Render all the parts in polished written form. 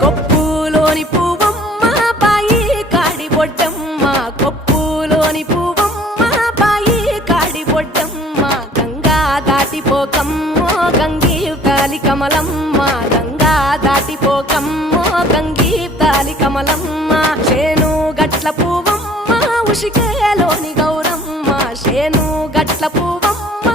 కొప్పులోని పువ్వమ్మ బాయి కాడి బొడ్డమ్మ కొప్పులోని పువ్వమ్మ బాయి కాడి బొడ్డమ్మ గంగా దాటిపోకమ్మో గంగీతాలి కమలమ్మ గంగా దాటిపోకమ్మో గంగీతాలి కమలమ్మ శేను గట్ల పువ్వమ్మ ఉషికేలోని గౌరమ్మ శేను గట్ల పువ్వమ్మ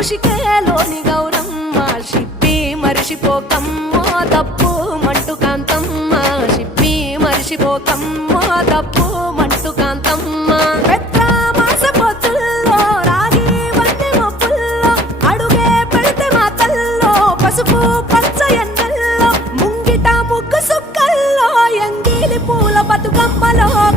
ఉషికేలోని గౌరమ్మ షిప్పి మరిషిపోకమ్మో తప్పు మంటు కాంతమ్మ షిప్పి మరిషిపోకమ్మో తప్పు మంటు కాంతమ్మ పెద్ద మాస పొత్తుల్లో రాగి వంటి మొప్పుల్లో అడుగే పెడితే మా తల్లో పసుపు పచ్చ ఎండల్లో ముంగిట ముగ్గు సుక్కల్లో ఎంగిలి పూల బతుకమ్మలో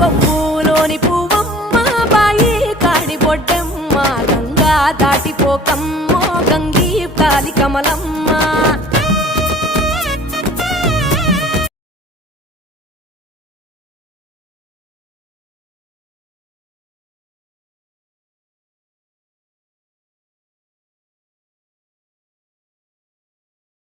కొప్పులోని పువ్వమ్మ బాయి కాడి బొడ్డమ్మ గంగా దాటిపోకమ్మో గంగీ కాలి కమలమ్మ